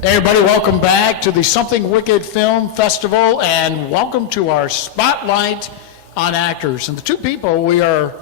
Hey everybody, welcome back to the Something Wicked Film Festival, and welcome to our Spotlight on Actors. And the two people we are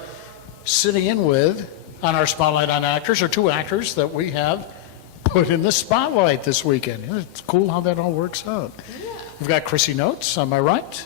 sitting in with on our Spotlight on Actors are two actors that we have put in the spotlight this weekend. It's cool how that all works out. Yeah. We've got Chrissy Notes on my right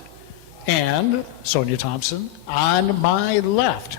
and Sonia Thompson on my left.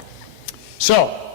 So,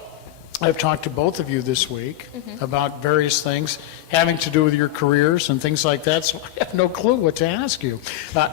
I've talked to both of you this week about various things having to do with your careers and things like that, so I have no clue what to ask you.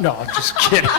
No, I'm just kidding.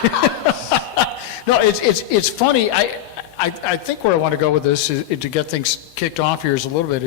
No, it's funny. I think where I want to go with this is, to get things kicked off here is a little bit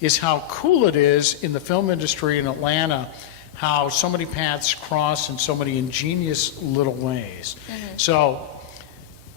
is how cool it is in the film industry in Atlanta, how so many paths cross in so many ingenious little ways. So,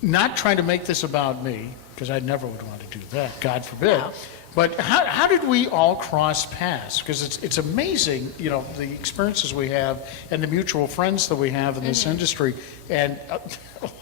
not trying to make this about me, because I never would want to do that, God forbid. No. But how did we all cross paths? Because it's amazing, you know, the experiences we have and the mutual friends that we have in this industry, and a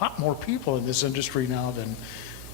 lot more people in this industry now than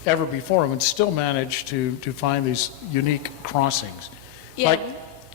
ever before, and still manage to find these unique crossings. Yeah. Like,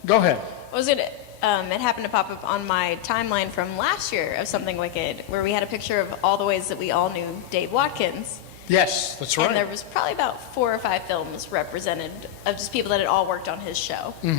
go ahead. It happened to pop up on my timeline from last year of Something Wicked, where we had a picture of all the ways that we all knew Dave Watkins. Yes, that's right. And there was probably about 4 or 5 films represented of just people that had all worked on his show. So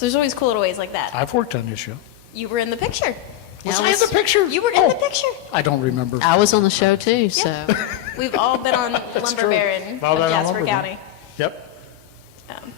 there's always cool little ways like that. I've worked on his show. You were in the picture. Was I in the picture? You were in the picture. I don't remember. I was on the show too, so. We've all been on Lumber Baron of Jasper County. Yep.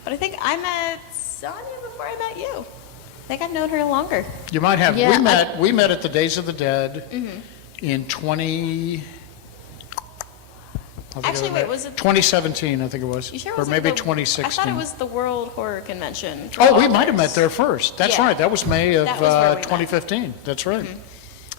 But I think I met Sonia before I met you. I think I've known her longer. You might have. Yeah, We met at the Days of the Dead in 20. Actually, wait, was it 2017? I think it was, You sure or was maybe it 2016. I thought it was the World Horror Convention. Oh, we might have met there first. That's Yeah. right. That was May of That was where we met. 2015. That's right.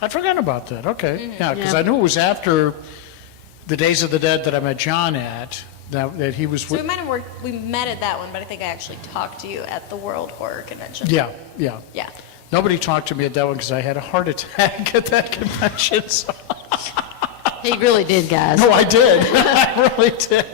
I'd forgotten about that. Okay, yeah, because Yeah. I knew it was after the Days of the Dead that I met John at. That he was. So we might have worked. We met at that one, but I think I actually talked to you at the World Horror Convention. Yeah. Yeah. Nobody talked to me at that one because I had a heart attack at that convention. So. He really did, guys. No, I did. I really did.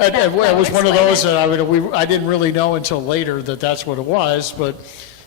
And it was one of those that I didn't really know until later that that's what it was. But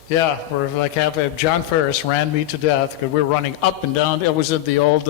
yeah, we're like John Ferris ran me to death because we were running up and down. It was at the old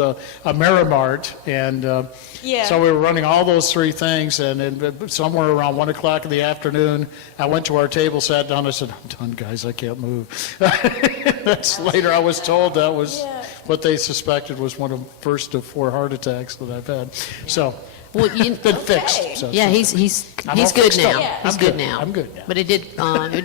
Amerimart, and so we were running all those 3 things. And then somewhere around 1 o'clock in the afternoon, I went to our table, sat down. I said, "I'm done, guys. I can't move." Later, I was told that was what they suspected was one of the first of 4 heart attacks that I've had. So. Well, Been fixed. So yeah, he's I'm all good fixed now. up. Yeah. He's I'm good good. now. I'm good now. But it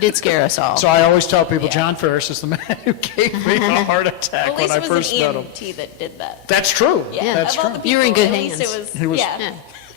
did scare us all. So I always tell people John Ferris is the man who gave me a heart attack Well, at when I least first it met was him. an EMT that did that. That's true. Yeah. That's of all true. the people, You were in good at least hands. it was. He was- Yeah,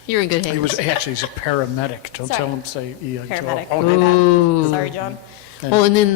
you're in good hands. He was actually he's a paramedic. Don't Sorry. tell him say Paramedic. Oh, My no. bad. Sorry, John. Well, and then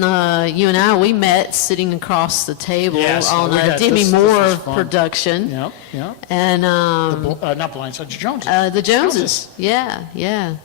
you and I, we met sitting across the table Yes, on we a had- Demi this Moore was fun. production. Yeah. And Not Blindside, Joneses. the Joneses. Yeah.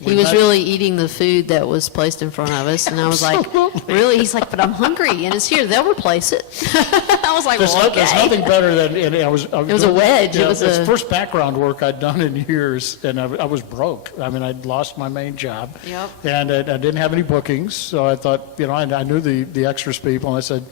He We was met- really eating the food that was placed in front of us, and I was like, Absolutely. really? He's like, but I'm hungry, and it's here. They'll replace it. I was like, There's, well, okay. there's nothing better than it was a wedge. Yeah, It was it's a- first background work I'd done in years, and I was broke. I mean, I'd lost my main job, Yep. and I didn't have any bookings. So I thought, I knew the extras people, and I said,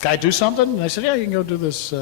"Can I do something?" And they said, "Yeah, you can go do this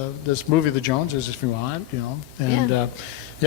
movie, The Joneses, if you want." And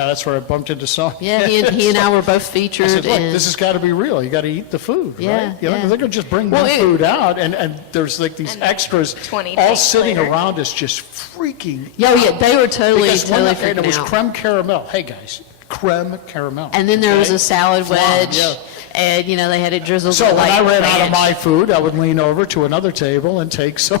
that's where I bumped into Sonia. Yeah, he and I were both featured. I said, "Look, and this has got to be real. You got to eat the food, Yeah, right? yeah. They're going to just bring Well, the food out, and there's like these And then extras 20 all takes sitting later. around us, just freaking. Yeah, they were totally Because and it freaking was out. creme caramel. Hey guys, creme caramel. And then there was okay? a salad Flan, wedge, yeah. and they had it drizzled So with when I ran out of ranch. my food, I would lean over to another table and take some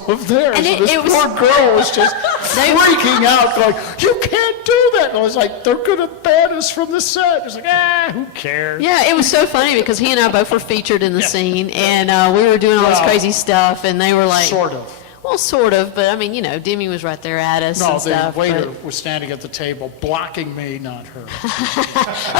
of theirs. And So this it was- poor girl was just They- freaking out, going, "You can't do that!" And I was like, "They're going to ban us from the set." It's like, who cares? Yeah, it was so funny because he and I both were featured in the scene, and we were doing all this Well, crazy stuff, and they were like, Sort of. well, sort of, but I mean, Demi was right there at us No, and the stuff. waiter but- was standing at the table, blocking me, not her.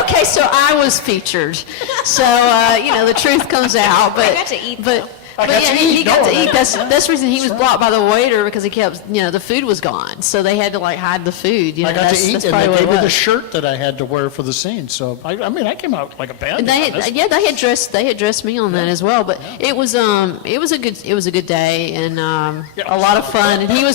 Okay, so I was featured. So, the truth comes out. But, I got to eat, but, though. I But got yeah, to he eat. got No, to eat. That's the reason he was right. blocked by the waiter, because he kept, the food was gone. So they had to like hide the food. I got that's, to eat, that's and probably they what gave it me the was. shirt that I had to wear for the scene. So I mean, I came out like a bandit. And they on this. had, they had dressed me on that as well. But it was a good day, and a lot of fun. And he was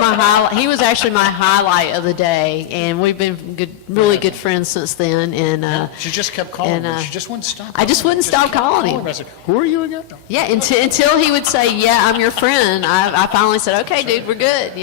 my highlight. He was actually my highlight of the day, and we've been really good friends since then. And She just kept calling and, me. She just wouldn't stop. I just wouldn't stop kept calling him. me. I said, "Who are you again?" No. Yeah, until he would say, "Yeah, I'm your friend." I finally said, "Okay, dude, we're good."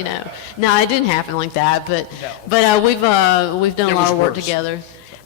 No, it didn't happen like that, but we've done It a lot was of work worse. together.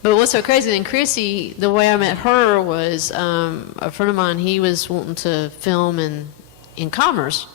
But what's so crazy, then Chrissy, the way I met her was a friend of mine. He was wanting to film in Commerce,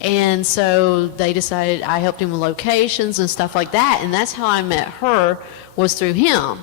and so they decided I helped him with locations and stuff like that, and that's how I met her, was through him.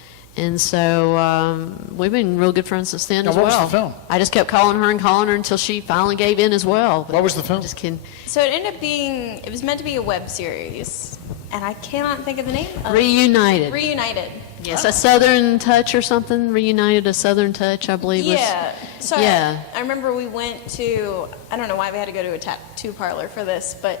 And so we've been real good friends since then Now, as what was well. the film? I just kept calling her until she finally gave in as well. What was the film? Just kidding. So it ended up being, it was meant to be a web series, and I cannot think of the name of it. Reunited. Reunited. Yes, a Southern Touch or something. Reunited, a Southern Touch, I believe. Yeah. So Yeah. I remember we went to, I don't know why we had to go to a tattoo parlor for this, but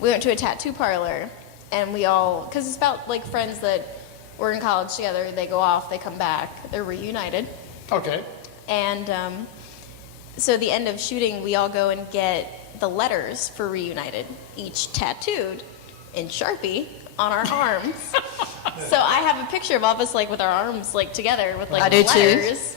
we went to a tattoo parlor, and we all, because it's about like friends that were in college together, they go off, they come back, they're reunited. Okay. And so the end of shooting, we all go and get the letters for Reunited, each tattooed in Sharpie on our arms. So I have a picture of all of us like with our arms like together with like I do too. letters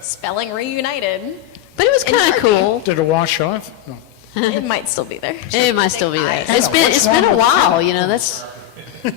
spelling Reunited. But it was In kind of Sharpie. cool. Did it wash off? No. It might still be there. It might still be there. Hannah, It's been what's it's been wrong a with while, Hannah? That's.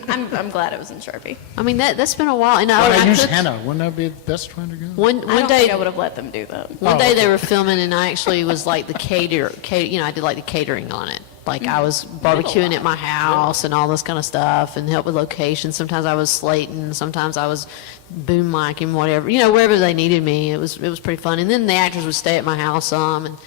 I'm glad it was in Sharpie. I mean that's been a while. And Why not I use took- henna? Wouldn't that be the best way to go? One I don't day think I would have let them do that. One Oh, day okay. they were filming, and I actually was like the I did like the catering on it. Like I was barbecuing at my house and all this kind of stuff, and help with locations. Sometimes I was slating, sometimes I was boom micing, whatever, wherever they needed me. It was pretty fun. And then the actors would stay at my house some, and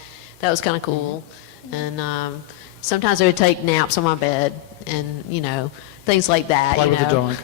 that was kind of cool. And sometimes they would take naps on my bed, and things like that. Play with the dog.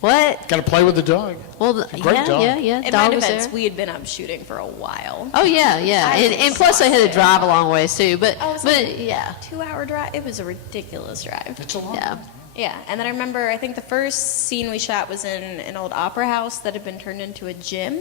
What? Got to play with the dog. Well, Great dog. yeah. In my Dog was defense, there. we had been up shooting for a while. Oh yeah, I was and plus they had to exhausted. drive a long ways too. But Oh, was but it? yeah, 2-hour drive. It was a ridiculous drive. It's a lot. yeah. Yeah, and then I remember, I think the first scene we shot was in an old opera house that had been turned into a gym.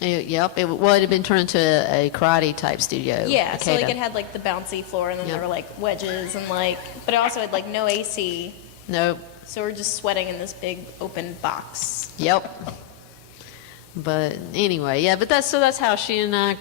Yep. It had been turned into a karate type studio. Yeah, a so like Kata. it had like the bouncy floor, and then Yep. there were like wedges, and like, but it also had like no AC, Nope. so we're just sweating in this big open box. Yep. But anyway, yeah. But that's how she and I,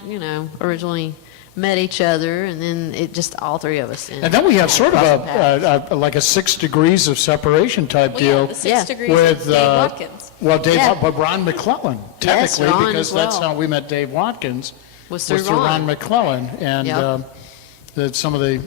originally met each other, and then it just all three of us. And then we have sort crossed of paths. like a 6 degrees of separation type Well, yeah, deal the 6 Yeah. degrees with of Dave Watkins. Dave, Yeah. but Ron McClellan Yes, technically, Ron because as that's well. how we met Dave Watkins Was was through through Ron. Ron McClellan, and Yep. some of the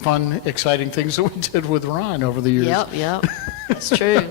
fun, exciting things that we did with Ron over the years. Yep. It's true.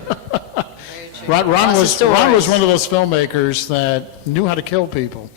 Ron Lots of was stories. one of those filmmakers that knew how to kill people.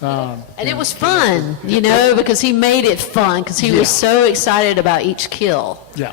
And it was fun, because he made it fun, because he Yeah. was so excited about each kill. Yeah.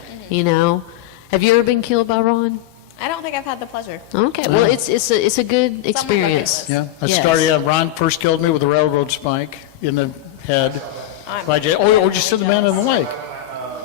Have you ever been killed by Ron? I don't think I've had the pleasure. Okay, well, it's a good It's on my bucket experience. list. Yeah, I Yes. started. Ron first killed me with a railroad spike in the head. I'm Or just hit the man in the lake.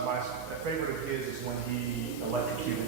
My favorite of his is when he electrocuted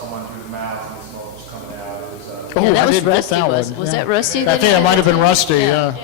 someone through the mouth and the smoke was coming out. It was Oh, Yeah, that I was didn't get Rusty. that Was one. Yeah. that Rusty? I that think it did might have been too? Rusty. Yeah.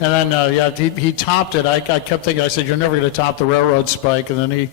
And then he topped it. I kept thinking. I said, "You're never going to top the railroad spike." And then he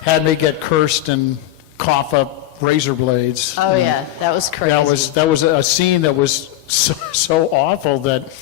had me get cursed and cough up razor blades. Oh yeah, that was crazy. That was a scene that was so awful that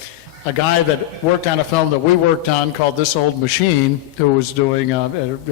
a guy that worked on a film that we worked on called This Old Machine, who was doing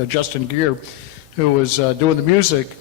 Justin Gear, who was doing the music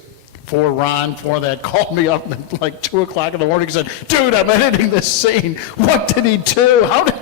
for Ron for that, called me up at like 2 o'clock in the morning and said, "Dude, I'm editing this scene. What did he do?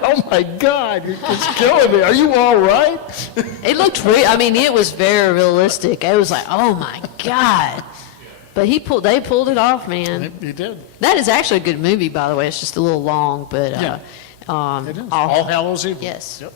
Oh my God, it's killing me. Are you all right?" It looked real. I mean, it was very realistic. It was like, oh my God. But they pulled it off, man. He did. That is actually a good movie, by the way. It's just a little long, but Yeah. It is. All- All Hallows Eve. yes, Yep.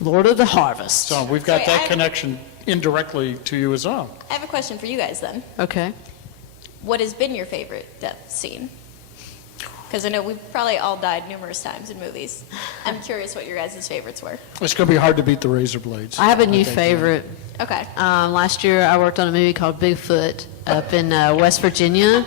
Lord of the Harvest. So we've got Wait, that I- connection indirectly to you as well. I have a question for you guys then. Okay. What has been your favorite death scene? Because I know we've probably all died numerous times in movies. I'm curious what your guys' favorites were. It's going to be hard to beat the razor blades. I have a new think, favorite. Okay. Last year, I worked on a movie called Bigfoot up in West Virginia,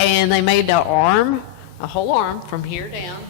and they made an arm, a whole arm from here down,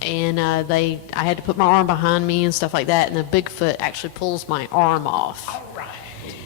and I had to put my arm behind me and stuff like that, and the Bigfoot actually pulls my arm off. All right.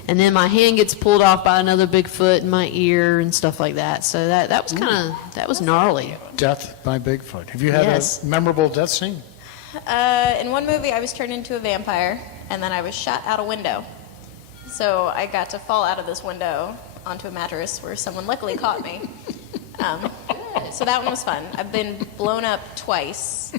And then my hand gets pulled off by another Bigfoot in my ear and stuff like that. So that was kind of, that was gnarly. Death by Bigfoot. Have you had Yes. a memorable death scene? In one movie, I was turned into a vampire, and then I was shot out a window. So I got to fall out of this window onto a mattress where someone luckily caught me. So that one was fun. I've been blown up twice,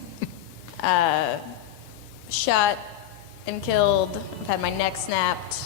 shot and killed. I've had my neck snapped.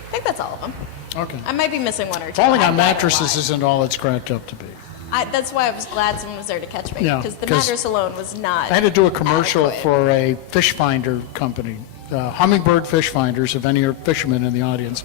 I think that's all of them. Okay. I might be missing one or two. Falling I've on died a mattresses lot. isn't all it's cracked up to be. That's why I was glad someone was there to catch me, Yeah, because the 'cause mattress alone was not I had to do a commercial adequate. for a fish finder company, Hummingbird Fish Finders, if any are fishermen in the audience.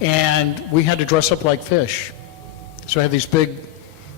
And we had to dress up like fish. So I had these big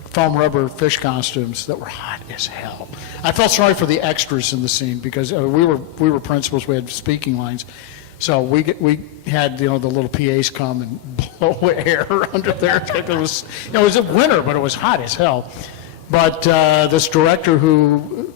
foam rubber fish costumes that were hot as hell. I felt sorry for the extras in the scene because we were principals, we had speaking lines. So we had, the little PAs come and blow air under there. It was winter, but it was hot as hell. But this director who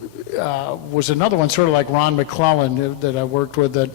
was another one, sort of like Ron McClellan that I worked with, that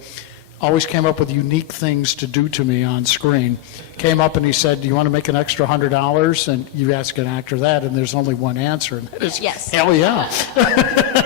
always came up with unique things to do to me on screen, came up and he said, do you want to make an extra $100? And you ask an actor that, and there's only one answer, and that is, Yes. hell yeah.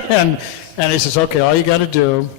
and he says, okay, all you got to do,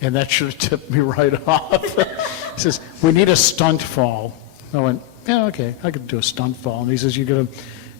and that should have tipped me right off. He says, we need a stunt fall. I went, yeah, okay, I could do a stunt fall. And he says, you're going to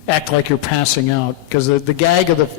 act like you're passing out. Because the gag of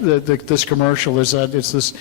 this commercial is that it's this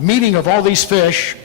meeting of all these fish,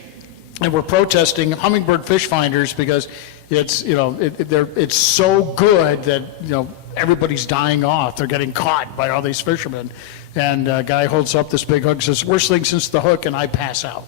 and we're protesting Hummingbird Fish Finders because it's, it's so good that, everybody's dying off. They're getting caught by all these fishermen. And a guy holds up this big hook and says, worst thing since the hook, and I pass out.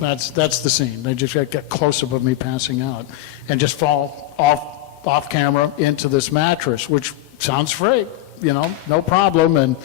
That's the scene. They just get close-up of me passing out and just fall off camera into this mattress, which sounds great, no problem. And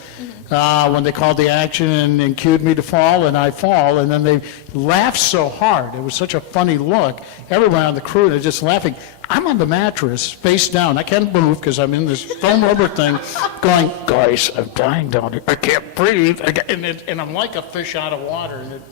when they called the action and cued me to fall, and I fall, and then they laughed so hard. It was such a funny look. Everyone on the crew, they're just laughing. I'm on the mattress, face down. I can't move because I'm in this foam rubber thing going, guys, I'm dying down here. I can't breathe. And I'm like a fish out of water. And it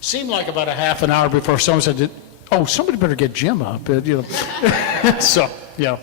seemed like about a half an hour before someone said, oh, somebody better get Jim up. So, yeah,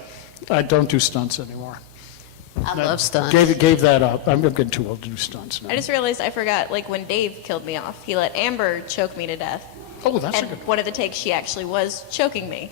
I don't do stunts anymore. I love stunts. Gave that up. I'm getting too old to do stunts now. I just realized I forgot, when Dave killed me off, he let Amber choke me to death. Oh, that's And a good one of the takes, she actually was choking me.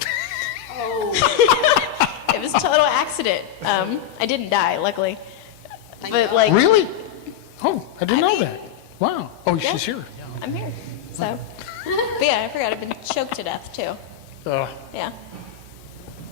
It was a total accident. I didn't die, luckily. But Really? Oh, I didn't know mean- that. Wow. Oh, Yeah. she's here. I'm here. So, but yeah, I forgot I've been choked to death too. Yeah.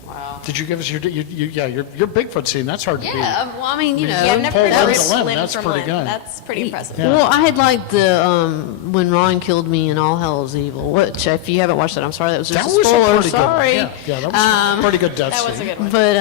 Wow. Did you give us your Bigfoot scene? That's hard to beat. Yeah, well, I mean, Yeah, I've never pulled been limb ripped to limb, limb that's from pretty limb. good. That's pretty impressive. Yeah. Well, I had liked the when Ron killed me in All Hell's Evil, which if you haven't watched it, I'm sorry, that was just That a was a spoiler. pretty Sorry. good one. Yeah, that was a pretty good death That was a scene. good one. But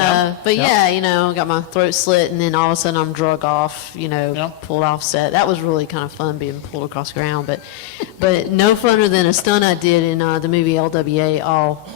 Yeah. yeah, got my throat slit, and then all of a sudden I'm drug off, Yeah. pulled off set. That was really kind of fun being pulled across the ground, but no funner than a stunt I did in the movie LWA, All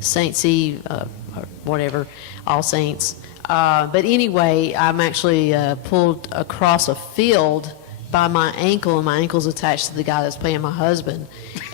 Saints Eve, or whatever, All Saints. But anyway, I'm actually pulled across a field by my ankle, and my ankle's attached to the guy that's playing my husband.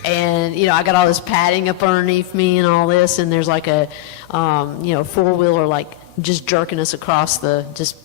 And, I got all this padding up underneath me and all this, and there's like a, four-wheeler just jerking us across just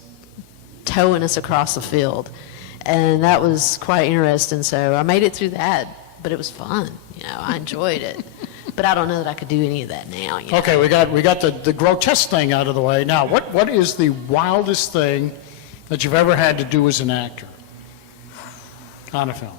towing us across the field. And that was quite interesting. So I made it through that, but it was fun. I enjoyed it. But I don't know that I could do any of that now. Okay, we got the grotesque thing out of the way. Now, what is the wildest thing that you've ever had to do as an actor on a film?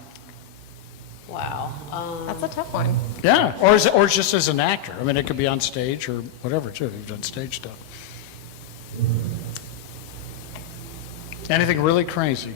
Wow. That's a tough one. Yeah, or just as an actor. I mean, it could be on stage or whatever too. You've done stage stuff. Anything really crazy?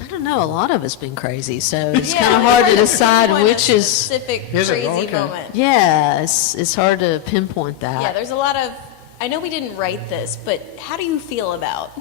I don't know. A lot of it's been crazy, so it's Yeah, kind of hard to it's decide pinpoint a which is. specific Is it? crazy Oh, okay. moment. Yeah, it's hard to pinpoint that. Yeah, there's a lot of. I know we didn't write this, but how do you feel about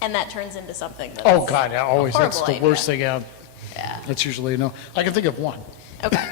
and that turns into something that's Oh, God, yeah, always, a that's horrible the worst idea. thing out. Yeah. That's usually, no, I can think of one. Okay,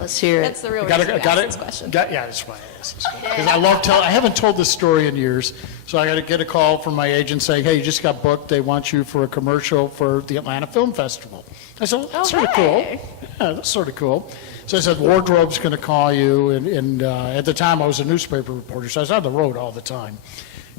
Let's hear that's it. the real Got reason it, we got asked it. this question. Yeah, that's why I asked this one. Because I love telling, I haven't told this story in years, so I got to get a call from my agent saying, hey, you just got booked, they want you for a commercial for the Atlanta Film Festival. I said, well, that's sort of cool. hey. Yeah, that's sort of cool. So I said, wardrobe's going to call you, and at the time I was a newspaper reporter, so I was on the road all the time.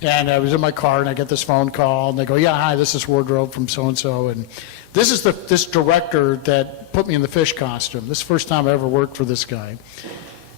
And I was in my car, and I get this phone call, and they go, yeah, hi, this is Wardrobe from so-and-so, and this is this director that put me in the fish costume. This is the first time I ever worked for this guy.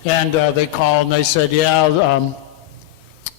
And they called, and they said, yeah,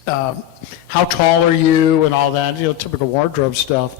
how tall are you, and all that, typical wardrobe stuff.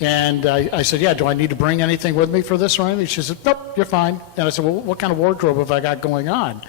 And I said, yeah, do I need to bring anything with me for this or anything? She said, nope, you're fine. And I said, well, what kind of wardrobe have I got going on?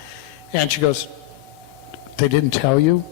And she goes, they didn't tell you?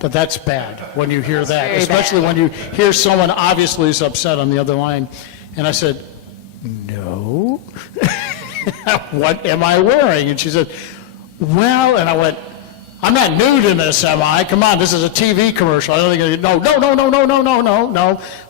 But that's bad when you hear that, very especially when you hear someone obviously is upset on the other line. And I said, no. What am I wearing? And she said, well, and I went, I'm not nude in this, am I? Come on, this is a TV commercial. I don't think, no.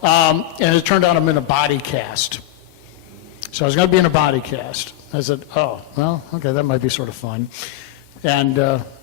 And it turned out I'm in a body cast. So I was going to be in a body cast. I said, oh, well, okay, that might be sort of fun. And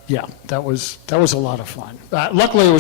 yeah, that was a lot of fun. Luckily, it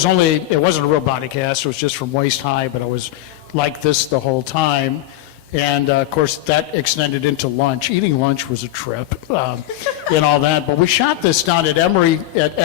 wasn't a real body cast. It was just from waist high, but I was like this the whole time. And of course, that extended into lunch. Eating lunch was a trip and all that. But we shot this down at Emory, at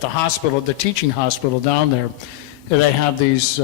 the hospital, the teaching hospital down there. And they have these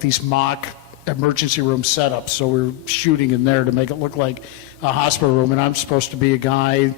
these mock emergency room setups. So we were shooting in there to make it look like a hospital room. And I'm supposed to be a guy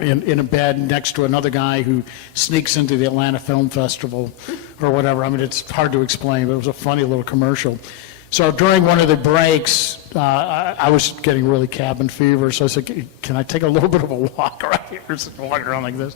in a bed next to another guy who sneaks into the Atlanta Film Festival or whatever. I mean, it's hard to explain, but it was a funny little commercial. So during one of the breaks, I was getting really cabin fever, so I said, can I take a little bit of a walk around here? Just walk around like this.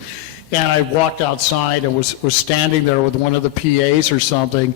And I walked outside and was standing there with one of the PAs or something,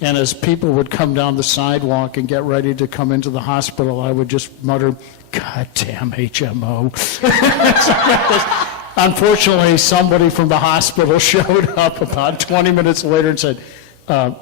and as people would come down the sidewalk and get ready to come into the hospital, I would just mutter, God damn HMO. Unfortunately, somebody from the hospital showed up about 20 minutes later and said,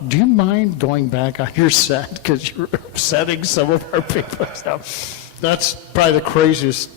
do you mind going back on your set because you're upsetting some of our people? So that's probably the craziest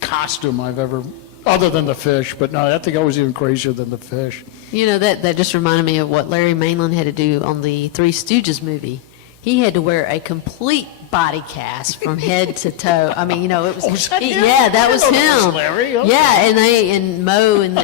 costume I've ever, other than the fish, but no, I think I was even crazier than the fish. That just reminded me of what Larry Mainland had to do on the Three Stooges movie. He had to wear a complete body cast from head to toe. I mean, it was, was that him? yeah, that was I didn't know that him. was Larry. Okay. Yeah, and Mo in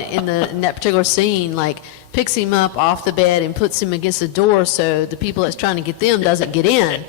that particular scene, like, picks him up off the bed and puts him against the door so the people that's trying to get them doesn't get in.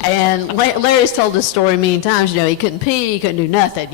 And Larry's told this story many times. He couldn't pee, he couldn't do nothing.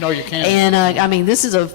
No, you can't. And I mean, this is a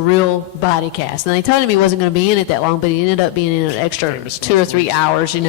real body cast. And they told him he wasn't going to be in it that long, but he ended up being in an extra 2 or 3 hours. And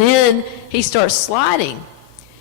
then he starts sliding,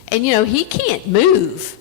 and he can't move,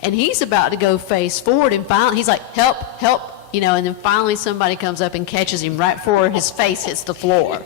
and he's about to go face forward, and finally he's like, help, help. And then finally somebody comes up and catches him right before his face hits the floor.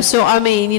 So I mean,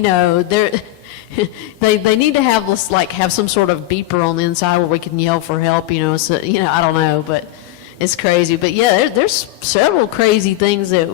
they need to have some sort of beeper on the inside where we can yell for help. So I don't know, but it's crazy. But yeah, there's several crazy things that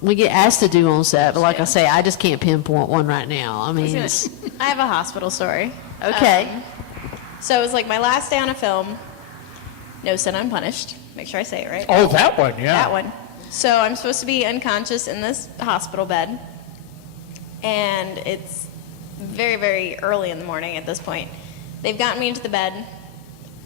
we get asked to do on set. But like I say, I just can't pinpoint one right now. I mean, I have a hospital story. okay. So it was like my last day on a film. No Sin Unpunished. Make sure I say it right. Oh, that one, yeah. That one. So I'm supposed to be unconscious in this hospital bed, and it's very, very early in the morning at this point. They've gotten me into the bed.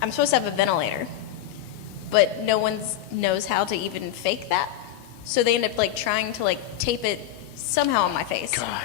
I'm supposed to have a ventilator, but no one knows how to even fake that. So they end up trying to tape it somehow on my face. God.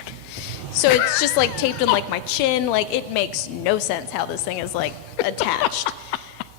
So it's just taped in my chin. It makes no sense how this thing is attached.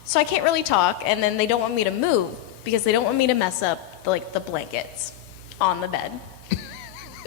So I can't really talk, and then they don't want me to move because they don't want me to mess up the blankets on the bed.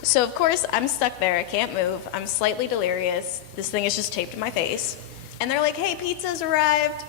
So of course I'm stuck there. I can't move. I'm slightly delirious. This thing is just taped to my face, and they're like, "Hey, pizza's arrived."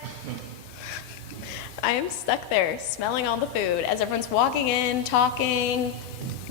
I am stuck there smelling all the food as everyone's walking in, talking.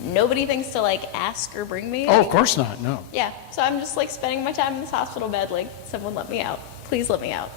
Nobody thinks to ask or bring me. Oh, of course not, no. Yeah. So I'm just spending my time in this hospital bed. Someone let me out. Please let me out.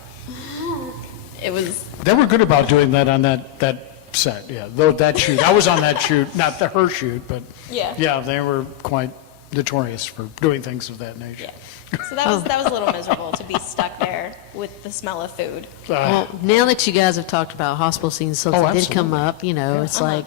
It was. They were good about doing that on that set, yeah. Though that shoot, I was on that shoot, not her shoot, but Yeah. yeah, they were quite notorious for doing things of that nature. Yeah. So that was a little miserable to be stuck there with the smell of food. Well, now that you guys have talked about hospital scenes, so Oh, it did come absolutely. up, you know, it's like,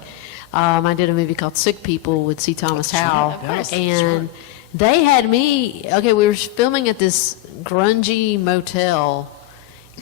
I did a movie called Sick People with C. Thomas Howell. Of course. And they had me, okay, we were filming at this grungy motel,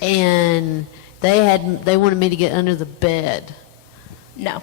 and they wanted me to get under the bed. No.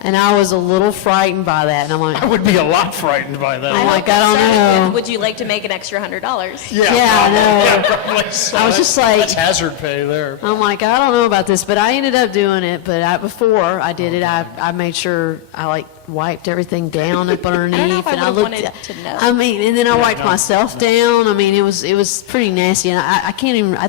And I was a little frightened by that, and I'm like, I would be a lot frightened by that. I'm like, hope I don't that know. Would you like to make an extra $100? Yeah, I know. Yeah, probably so. I was just like- That's hazard pay there. I'm like, I don't know about this, but I ended up doing it. But before I did it, I made sure I like wiped everything down up underneath. I don't know if I and would've looked. wanted to know. I mean, and then I wiped no, myself down. I mean, it was pretty nasty, and I can't even. I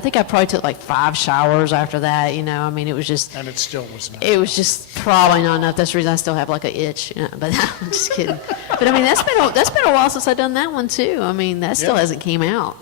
think I probably took like 5 showers after that. You know, I mean, it was just. And it still was not. It was just probably not enough. That's the reason I still have like an itch. You know, but I'm just kidding. But I mean, that's been a while since I've done that one too. I mean, that still Yeah. hasn't came out.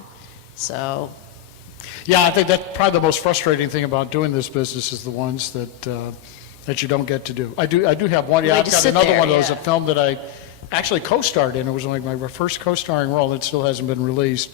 So. Yeah, I think that's probably the most frustrating thing about doing this business is the ones that you don't get to do. I do have one. Yeah, Wait I've to got sit another there, one of those, yeah. a film that I actually co-starred in. It was like my first co-starring role. It still hasn't been released,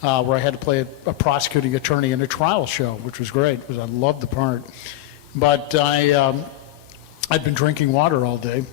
where I had to play a prosecuting attorney in a trial show, which was great because I loved the part. But I'd been drinking water all day,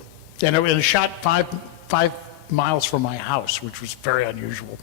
and it was shot 5 miles from my house, which was very unusual.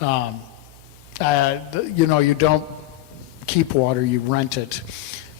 You know, you don't keep water, you rent it.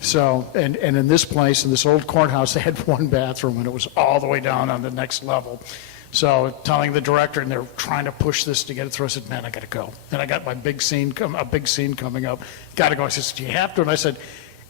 So, and in this place, in this old courthouse, they had one bathroom, and it was all the way down on the next level. So, telling the director, and they're trying to push this to get it through, I said, man, I got to go. And I got my big scene coming up. Got to go. I said, do you have to? And I said,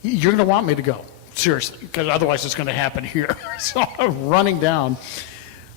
you're going to want me to go, seriously, because otherwise it's going to happen here. So I'm running down.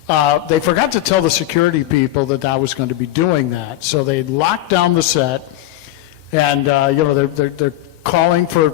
They forgot to tell the security people that I was going to be doing that. So they locked down the set, and you know, they're calling for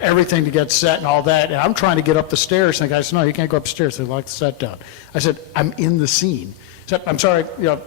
everything to get set and all that. And I'm trying to get up the stairs, and the guy said, no, you can't go upstairs. They locked the set down. I said, I'm in the scene. I said, I'm sorry, you know,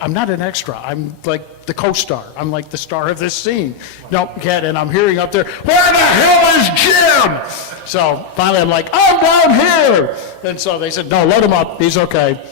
I'm not an extra. I'm like the co-star. I'm like the star of this scene. No, you can't. And I'm hearing up there, where the hell is Jim? So finally I'm like, I'm down here. And so they said, no, let him up. He's okay.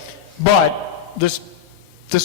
But this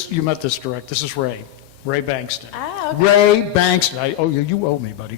you met this director. This is Ray Bankston. Ah, okay. Ray Bankston. You owe me, buddy.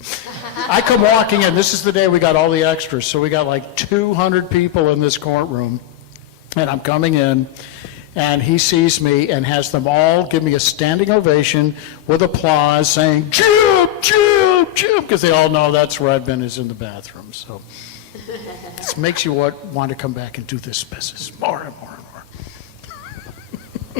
I come walking in. This is the day we got all the extras. So we got like 200 people in this courtroom. And I'm coming in, and he sees me and has them all give me a standing ovation with applause saying, Jim, Jim, Jim, because they all know that's where I've been, is in the bathroom. So this makes you want to come back and do this business more and more and more.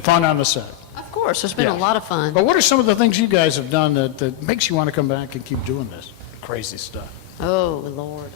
Fun on the set. Of course, there's been Yeah. a lot of fun. But what are some of the things you guys have done that makes you want to come back and keep doing this crazy stuff? Oh, Lord.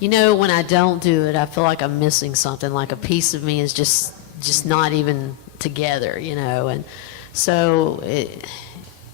You know, when I don't do it, I feel like I'm missing something. Like a piece of me is just not even together, you know. And so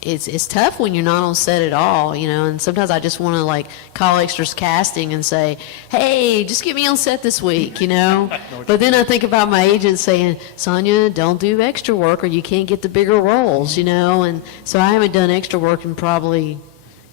it's tough when you're not on set at all, you know. And sometimes I just want to like call extras casting and say, hey, just get me on set this week, you know. But then I think about my agent saying, Sonia, don't do extra work or you can't get the bigger roles, you know. And so I haven't done extra work in probably,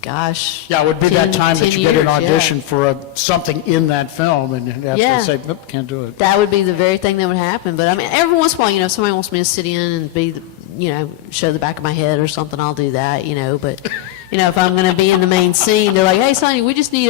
gosh. Yeah, it would be that 10 time that 10 you get an years, yeah. audition for something in that film, and you have Yeah. to say, nope, can't do it. That would be the very thing that would happen. But I mean, every once in a while, you know, if somebody wants me to sit in and be, you know, show the back of my head or something, I'll do that, you know. But, you know, if I'm going to be in the main scene, they're like, hey, Sonia, we just need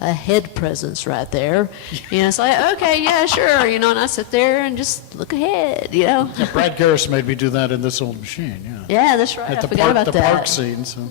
a head presence right there. You know, it's like, okay, yeah, sure. You know, and I sit there and just look ahead, you know. Yeah, Brad Garris made me do that in This Old Machine, yeah. Yeah, that's right. At I the forgot park, about the that. park scene, so.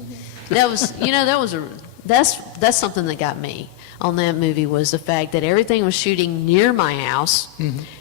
That was, you know, that's something that got me on that movie was the fact that everything was shooting near my house,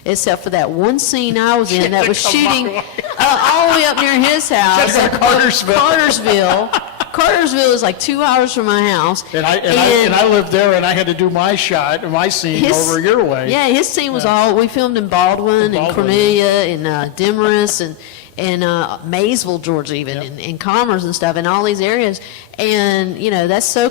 except for that one scene I was in that was shooting all the way up near his house. Just in Cartersville. Cartersville is like 2 hours from my house. And I lived there, and I had to do my scene over your way. Yeah, his scene was all, we filmed in Baldwin and Cornelia and Demorest and Maysville, Georgia, even, Yep. and Commerce and stuff, and all these areas. And, you know, that's so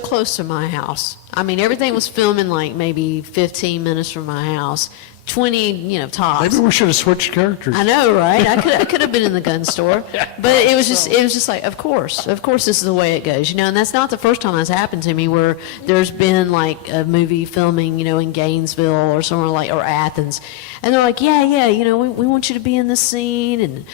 close to my house. I mean, everything was filming like maybe 15 minutes from my house. 20, tops. Maybe we should have switched characters. I know, right? I could have been in the gun store, but it was just like, of course, this is the way it goes, and that's not the first time that's happened to me, where there's been like a movie filming, in Gainesville or somewhere or Athens, and they're like, yeah, we want you to be in this scene and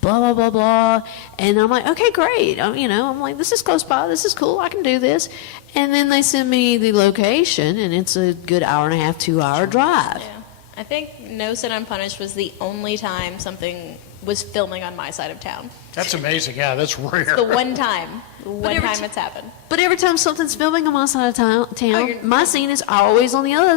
blah blah blah blah, and I'm like, okay, great, I'm like, this is close by, this is cool, I can do this, and then they send me the location, and it's a good hour and a half, 2-hour drive. Yeah. I think No Sin Unpunished was the only time something was filming on my side of town. That's amazing. Yeah, that's rare. The one time every it's happened. But every time something's filming on my side of town, my scene is always on the other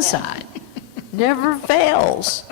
side. Never fails.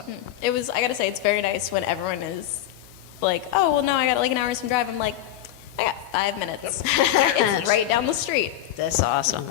It was, I gotta say, it's very nice when everyone is like, oh, well, no, I got like an hour and some drive. I'm like, I got 5 minutes. It's right down the street. That's awesome.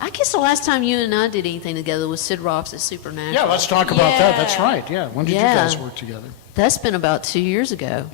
I guess the last time you and I did anything together was Sid Roth's at Supernatural. Yeah, let's talk about that. That's Yeah. right. Yeah. When did you guys work together? That's been about 2 years ago.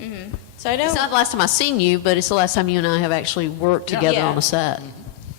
So I know, It's not the last time I've seen you, but it's the last time you and I have actually worked together Yeah. on a set.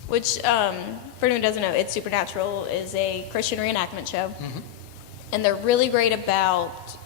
which, for anyone who doesn't know, It's Supernatural is a Christian reenactment show. And they're really great about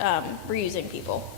reusing people.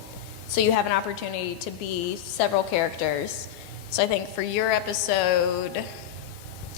So you have an opportunity to be several characters. So I think for your episode,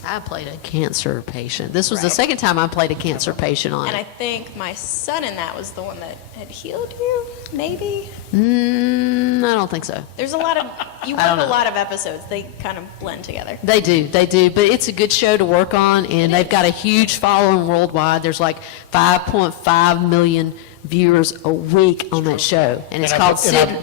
I played a cancer patient. This was the Right. second time I played a cancer patient on and I it. think my son in that was the one that had healed you, maybe? I don't think so. There's a lot of, you I don't work a know. lot of episodes. They kind of blend together. They do, but it's a good show to work on, and they've got a huge following worldwide. There's like 5.5 million viewers a week on that show, and it's And I called be- and I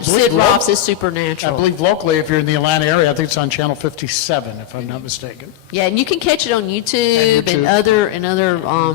Sid believe Roth's is I Supernatural. believe locally, if you're in the Atlanta area, I think it's on channel 57, if I'm not mistaken. Yeah, and you can catch it on YouTube and YouTube. other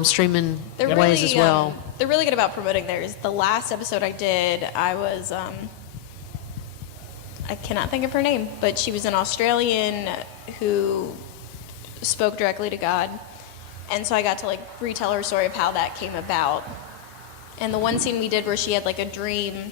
streaming They're ways really, as well. they're really good about promoting theirs. The last episode I did, I was, I cannot think of her name, but she was an Australian who spoke directly to God. And so I got to like retell her story of how that came about. And the one scene we did where she had like a dream,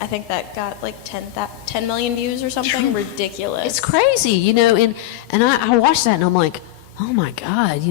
I think that got like 10 million views or something. Ridiculous. It's crazy, and I watched that and I'm like, oh my God,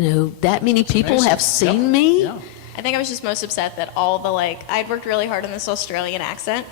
that many people amazing. have seen Yep. me? Yeah. I think I was just most upset that all the I'd worked really hard on this Australian accent.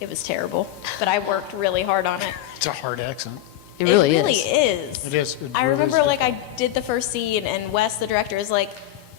It was terrible, but I worked really hard on it. It's a hard accent. It really is. It is. It I really remember is I did the first scene and Wes, the director, is like,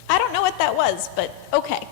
I don't know what that was, but okay.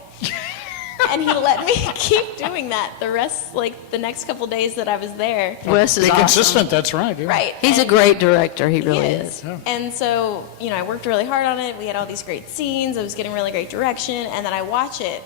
And he let me keep doing that the rest, the next couple days that I was there. Wes is Be awesome. consistent, that's right. Yeah. Right. He's a and great director, he really he is. Yeah. And so, I worked really hard on it. We had all these great scenes. I was getting really great direction. And then I watch it.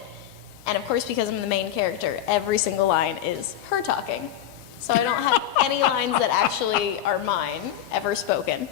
And of course, because I'm the main character, every single line is her talking. So I don't have any lines that actually are mine ever spoken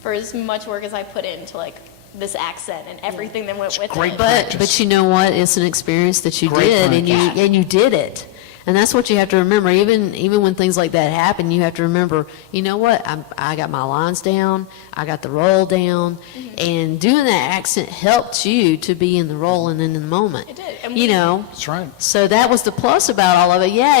for as much work as I put into this accent and everything that went with great it. But you know what? It's an experience that you Great did, and practice. you did it. And that's what you have to remember. Even when things like that happen, you have to remember, you know what? I got my lines down. I got the role down. And doing that accent helped you to be in the role and in the moment. It did. And That's right. So that was the plus about all of it. Yeah,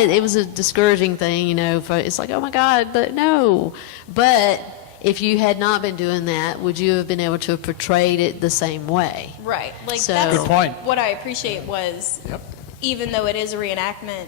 it was a discouraging thing, it's like, oh my God, but no. But if you had not been doing that, would you have been able to have portrayed it the same way? Right. So- That's Good point. what I appreciate was, Yep. even though it is a reenactment,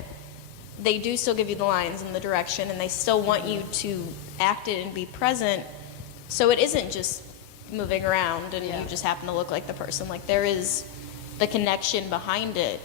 they do still give you the lines and the direction, and they still want you to act it and be present. So it isn't just moving around and you just happen to look like the person. There is the connection behind it,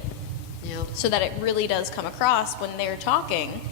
Yeah. so that it really does come across when they're talking.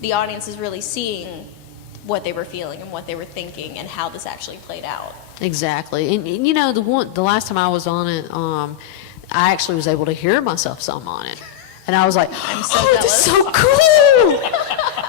The audience is really seeing what they were feeling and what they were thinking and how this actually played out. Exactly. And the last time I was on it, I actually was able to hear myself some on it. And I was like, I'm so oh, this is so jealous. cool.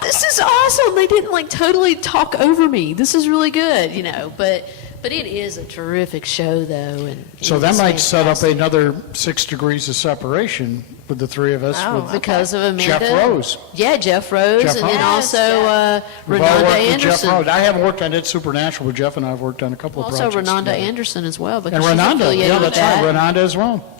This is awesome. They didn't totally talk over me. This is really good, But it is a terrific show, though. And So it that is might set up fantastic. another 6 degrees of separation with the three of us. Oh, with Because of Amanda. Jeff Rose. Yeah, Jeff Rose. Jeff and then Rose. also We've all Renanda worked with Jeff Anderson. Rose. I haven't worked on It Supernatural, but Jeff and I have worked on a couple of Also projects. Renanda together. Anderson as well. And Because she's Renanda, affiliated yeah, with that's that. right, Renanda as well.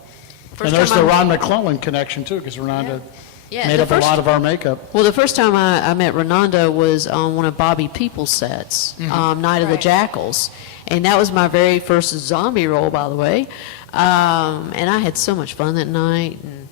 First And there's time the I- Ron McClellan connection too, because Renanda Yeah, made the up first- a lot of our makeup. Well, the first time I met Renanda was on one of Bobby Peoples' sets, Night of the Right. Jackals. And that was my very first zombie role, by the way. And I had so much fun that night. And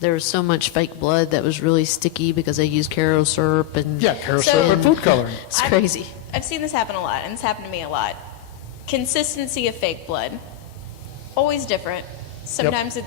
there was so much fake blood that was really sticky because they used Karo syrup and Yeah, carousel and food coloring. it's crazy. I've seen this happen a lot, and it's happened to me a lot. Consistency of fake blood, always different. Sometimes it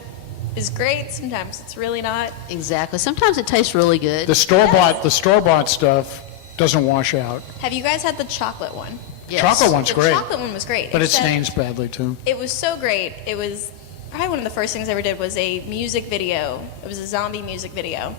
is great, sometimes it's really not. Exactly. Sometimes it tastes really good. The store-bought stuff doesn't wash out. Have you guys had the chocolate one? Yes. Chocolate one's The great, chocolate one was great. but it except stains badly too. It was so great. It was probably one of the first things I ever did was a music video. It was a zombie music video.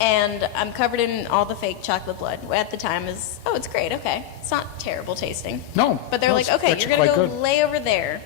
And I'm covered in all the fake chocolate blood. At the time is, oh, it's great, okay. It's not terrible tasting. No. But they're no, like, it's okay, actually you're going to quite go good. lay over there.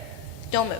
Don't move.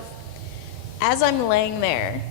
As I'm laying there,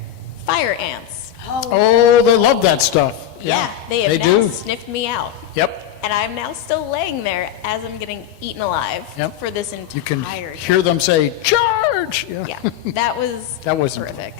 fire ants. Oh, they love that stuff. Yeah, they have they now do. sniffed me out. Yep. And I'm now still laying there as I'm getting eaten alive Yep. for this entire You can time. hear them say, "Charge!" Yeah, that was That wasn't horrific.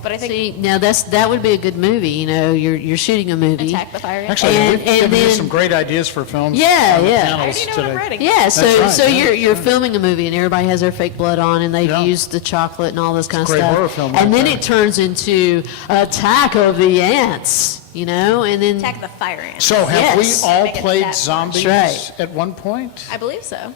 But I think See, now that would be a good movie. You know, you're shooting a movie. Attack the Fire Ants. Actually, And- we've given and you then- some great ideas for films. Yeah, on the yeah. I panels already know what I'm today. writing. Yeah, so That's right, so yeah, you're filming a movie and everybody has their fake blood on and they've Yeah. used the chocolate and all this kind of great stuff. horror film and right then there. it turns into Attack of the Ants, you know, and then Attack the Fire Ants. So have Yes. we all Make it played that zombies That's at one point? I believe so.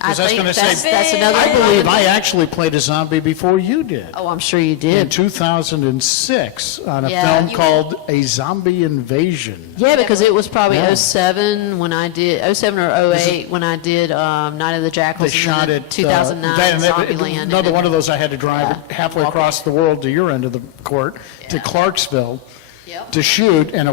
I was think gonna say- that's another. I believe I actually played a zombie before you did. Oh, I'm sure you In did. 2006 on a Yeah. film called A Zombie Invasion. Yeah, because it was probably Yeah. 07 when I did 07 or 08 when I did Night of the Jackals. They shot and then it. 2009 Zombieland. Another one of those I had to drive halfway across the world to your end of the court to Clarksville Yep. to shoot, and it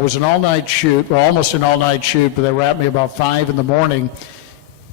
was an all-night shoot, or almost an all-night shoot, but they wrapped me about 5 in the morning,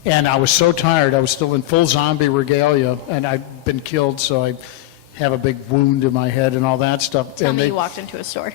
and I was so tired. I was still in full zombie regalia, and I'd been killed, so I have a big wound in my head and all that stuff. Tell and me they, you walked into a store.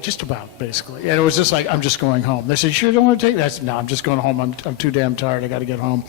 just about, basically. And it was just like, I'm just going home. They said, you sure don't want to take that? I said, no, I'm just going home. I'm too damn tired. I got to get home.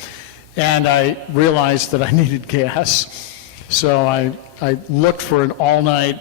And I realized that I needed gas. So I looked for an all-night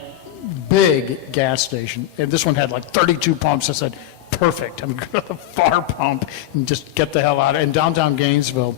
big gas station. And this one had like 32 pumps. I said, perfect. I'm going to go to the far pump and just get the hell out. In downtown Gainesville,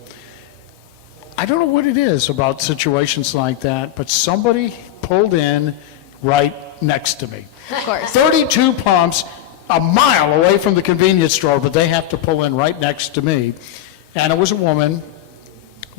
I don't know what it is about situations like that, but somebody pulled in right next to me. Of course. 32 pumps a mile away from the convenience store, but they have to pull in right next to me. And it was a woman,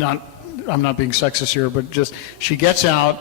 I'm not being sexist here, but just, she gets out,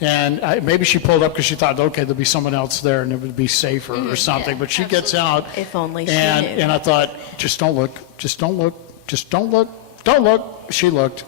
and maybe she pulled up because she thought, okay, there'll be someone else there and it would be safer or something, but she gets out. If only she and, knew. And I thought, just don't look, just don't look, just don't look, don't look. She looked,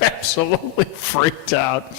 absolutely freaked out.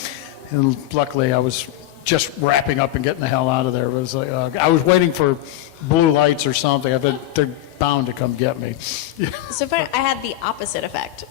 And luckily I was just wrapping up and getting the hell out of there. It was like, I was waiting for blue lights or something. I thought they're bound to come get me. So funny, I had the opposite effect.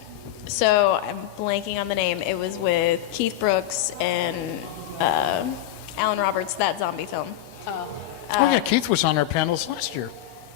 So I'm blanking on the name. It was with Keith Brooks and Alan Roberts, that zombie film. Oh yeah, Keith was on our panels last year.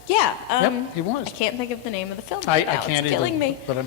Yeah. Yep, he was. I can't think of the name of the film. I right now. can't it's either. killing me. But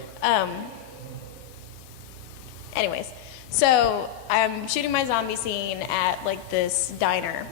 Anyways, so I'm shooting my zombie scene at like this diner,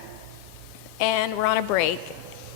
and we're on a break.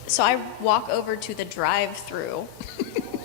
So I walk over to the drive-through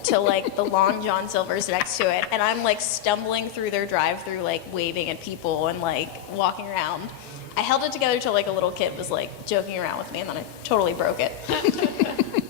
to like the Long John Silver's next to it, and I'm like stumbling through their drive-through, like waving at people and like walking around. I held it together till like a little kid was like joking around with me, and then I totally broke it.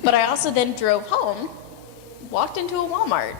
But I also then drove home, walked into a Walmart.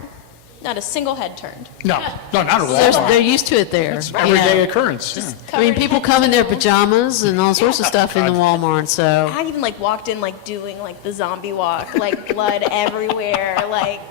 Not a single head turned. no, not at They're all. used to it there. It's you everyday know. occurrence. Yeah. I mean, Covered people head come in their to toe. pajamas and all sorts of stuff in the Walmart, so. I even like walked in like doing like the zombie walk, like blood everywhere, like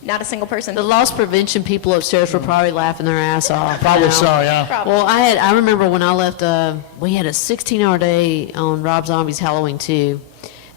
not a single person. The loss prevention people upstairs were probably laughing their ass off. Probably you know. so, yeah. Probably. Well, I remember when I left, we had a 16-hour day on Rob Zombie's Halloween 2,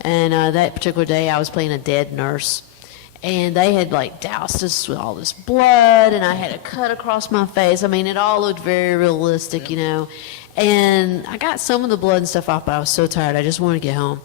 and that particular day I was playing a dead nurse, and they had like doused us with all this blood, and I had a cut across my face. I mean, it all looked very realistic, you know, and I got some of the blood and stuff off, but I was so tired, I just wanted to get home.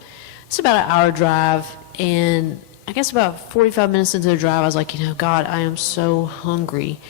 It's about an hour drive, and I guess about 45 minutes into the drive, I was like, you know, God, I am so hungry.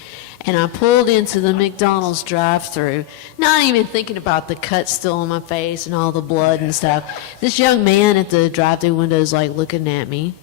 And I pulled into the McDonald's drive-thru, not even thinking about the cut still on my face and all the blood and stuff. This young man at the drive-thru window is like looking at me,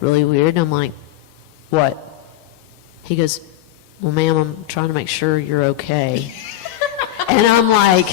really weird. And I'm like, what? He goes, well, ma'am, I'm trying to make sure you're okay. And I'm like,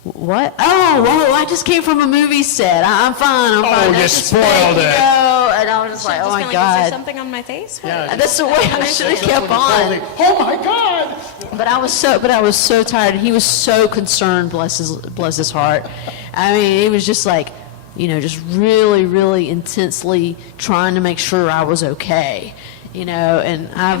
What? Oh, whoa, I just came from a movie set. I'm fine. I'm fine. you That's just spoiled fake, it. You know? And I was just like, Should've oh just my been like, is there God. something on my face? What? Yeah. That's the way I should have kept on. Oh my God! But I was so tired. He was so concerned, bless his heart. I mean, he was just like, just really, really intensely trying to make sure I was okay, and I've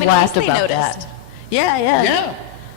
mean, at laughed least they about noticed. that. Yeah. Yeah.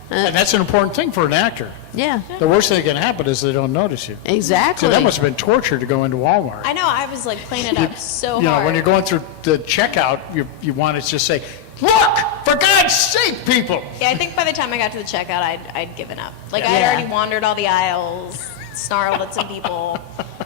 And that's an important thing for an actor. Yeah, The worst thing that can happen is they don't notice you. exactly. So that must have been torture to go into Walmart. I know, I was like playing it up so You hard. know, when you're going through the checkout, you want to just say, look, for God's sake, people! Yeah, I think by the time I got to the checkout, I'd given up. Like, Yeah. I'd already wandered all the aisles, snarled at some people.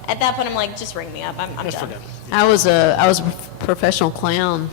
At that point, I'm like, just ring me up. I'm Just done. forget it. I was a professional clown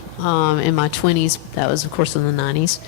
in my 20s. That was, of course, in the 90s.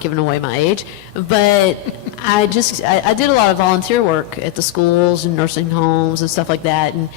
Giving away my age, but I did a lot of volunteer work at the schools and nursing homes and stuff like that, and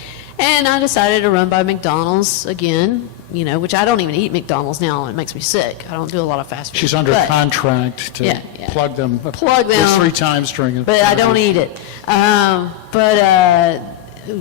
I decided to run by McDonald's again, which I don't even eat McDonald's now, and it makes me sick. I don't do a lot of fast food. She's under but- contract to Yeah. plug them Plug them. 3 times during but I don't eat it.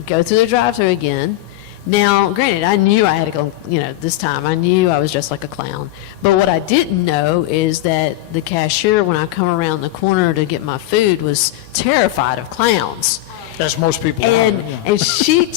Go through the drive-thru again. Now, granted, I knew I had to go, this time. I knew I was dressed like a clown. But what I didn't know is that the cashier, when I come around the corner to get my food, was terrified of clowns. As most people are. And she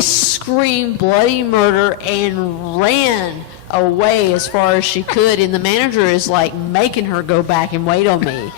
screamed bloody murder and ran away as far as she could, and the manager is like making her go back and wait on me.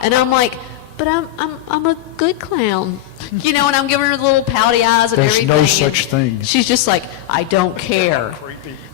And I'm like, but I'm a good clown. And I'm giving her the little pouty eyes and There's everything. no and such thing. She's just like, I don't care.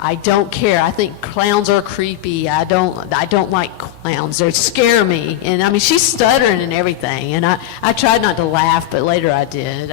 I don't care. I think clowns are creepy. I don't like clowns. They scare me. And I mean, she's stuttering and everything. And I tried not to laugh, but later I did.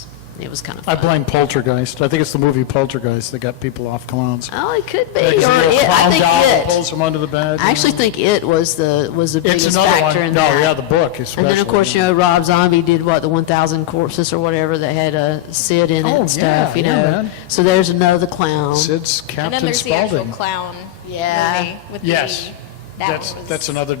It was kind of I fun. blame Poltergeist. I think it's the movie Poltergeist that got people off clowns. Oh, it could be. Yeah, 'cause Or the little it. I clown think doll that it. pulls them under the bed. I actually think it was the it's biggest another factor one. in No, that. yeah, the book especially. And then, of course, Rob Zombie did the 1,000 Corpses or whatever that had Sid in it Oh, and stuff, yeah, yeah, man. So there's another clown. Sid's And Captain then there's the actual Spaulding. clown Yeah. movie with Yes. the... That's one was that's another very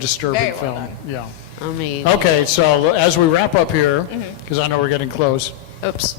disturbing well film. done. Yeah. I mean, Okay, so as we wrap up here, Mm-hmm. because I know we're getting close, oops.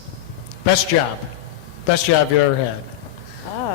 best job you ever had.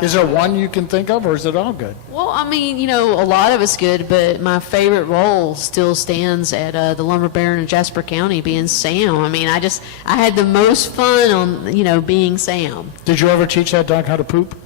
Is there one you can think of, or is it all good? Well, I mean, a lot of it's good, but my favorite role still stands at the Lumber Baron in Jasper County, being Sam. I mean, I had the most fun on, being Sam. Did you ever teach that dog how to poop?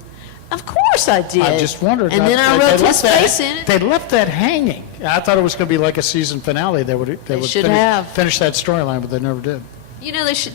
Of course I did. I just wondered. And then I They wrote left his that- face in it. They left that hanging. I thought it was going to be like a season finale. They would should have. finish that storyline, but they never did.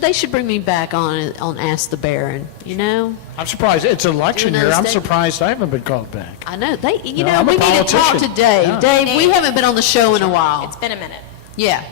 They should bring me back on Ask the Baron, I'm surprised. It's election Do year. another I'm statement. surprised I haven't been called back. I know. I'm a We need to talk politician. to Dave. Yeah. Dave, we haven't been on the show in a while. It's been a minute. Yeah.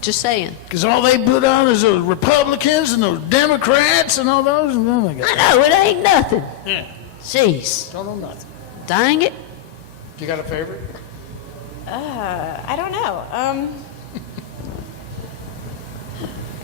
Just saying. Because all they put on is those Republicans and those Democrats and all those. And oh my God. I know, it ain't nothing. Yeah. Jeez. Don't know nothing. Dang it. You got a favorite? I don't know.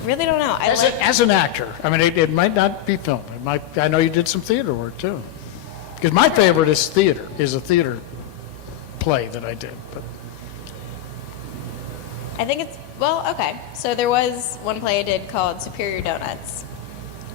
Really don't know. As an actor, I mean, it might not be film. It might. I know you did some theater work too. Because my favorite is a theater play that I did. But I think it's, well, okay. So there was one play I did called Superior Donuts.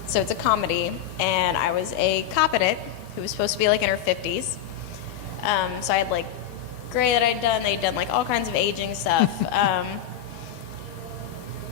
So it's a comedy, and I was a cop in it who was supposed to be like in her 50s. So I had like gray that I'd done. They'd done like all kinds of aging stuff.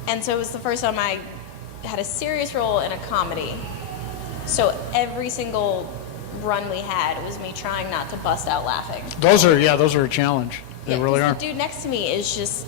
And so it was the first time I had a serious role in a comedy. So every single run we had, it was me trying not to bust out laughing. those are a challenge. They Yeah, really 'cause are. The dude next to me is just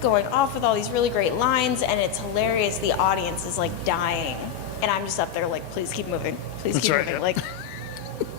going off with all these really great lines, and it's hilarious. The audience is like dying, and I'm just up there like, please keep moving, please That's keep right, moving, yeah. like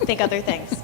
think other things.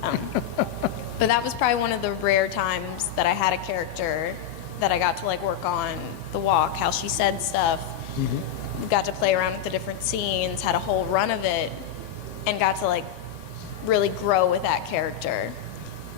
But that was probably one of the rare times that I had a character that I got to like work on the walk, how she said stuff. We got to play around with the different scenes, had a whole run of it, and got to like really grow with that character.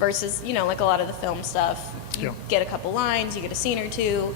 Versus, like a lot of the film stuff, you Yeah. get a couple lines, you get a scene or two,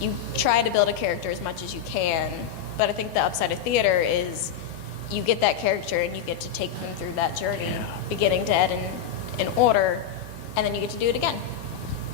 you try to build a character as much as you can. But I think the upside of theater is you get that character and you get to take them through that journey, beginning to end in order, and then you get to do it again.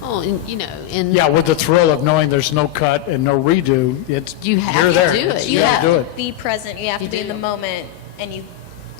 Oh, and, you know, and Yeah, with the thrill of knowing there's no cut and no redo, it's, You have you're to there. do it. It's- You You have gotta do to it. be present. You have You to be in do. the moment, and you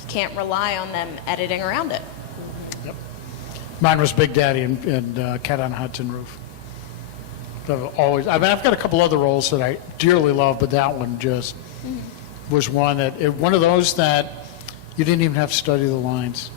can't rely on them editing around it. Mine was Big Daddy and Cat on Hudson Roof. I've always, I mean, I've got a couple other roles that I dearly love, but that one just was one one of those that you didn't even have to study the lines.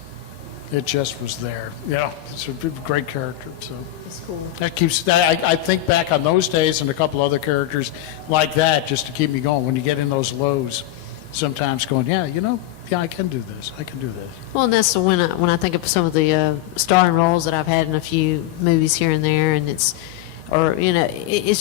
It just was there. Yeah, it's a great character, so. it's cool. That keeps, I think back on those days and a couple other characters like that, just to keep me going. When you get in those lows, sometimes going, yeah, I can do this, I can do this. Well, and that's when I think of some of the starring roles that I've had in a few movies here and there, and it's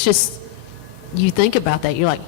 just, you think about that, you're like,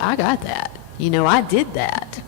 I got that. I did that.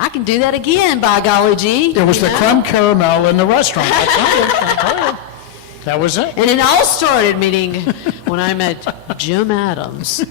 I can do that again, by golly gee. It was you the know? creme caramel in the restaurant. I tell you. That was it. And it all started meeting when I met Jim Adams.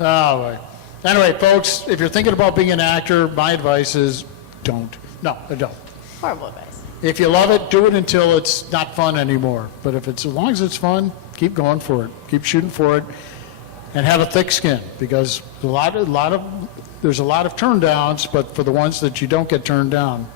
Oh, boy. Anyway, folks, if you're thinking about being an actor, my advice is don't. No, don't. Horrible advice. If you love it, do it until it's not fun anymore. But as long as it's fun, keep going for it. Keep shooting for it, and have a thick skin, because there's a lot of turn downs, but for the ones that you don't get turned down,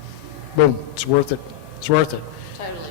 boom, it's worth it. It's worth it. Totally.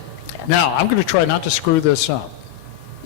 Now, I'm going to try not to screw this up.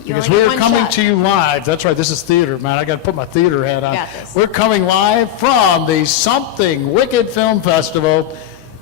You Because only we get are one coming shot. to you live. That's right, this is theater, man. I got to put my theater hat on. Got this. We're coming live from the Something Wicked Film Festival.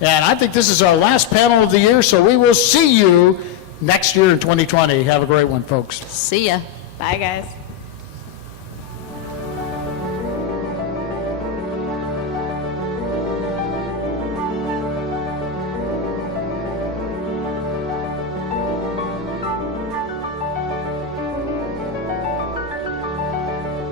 And I think this is our last panel of the year, so we will see you next year in 2020. Have a great one, folks. See ya. Bye, guys.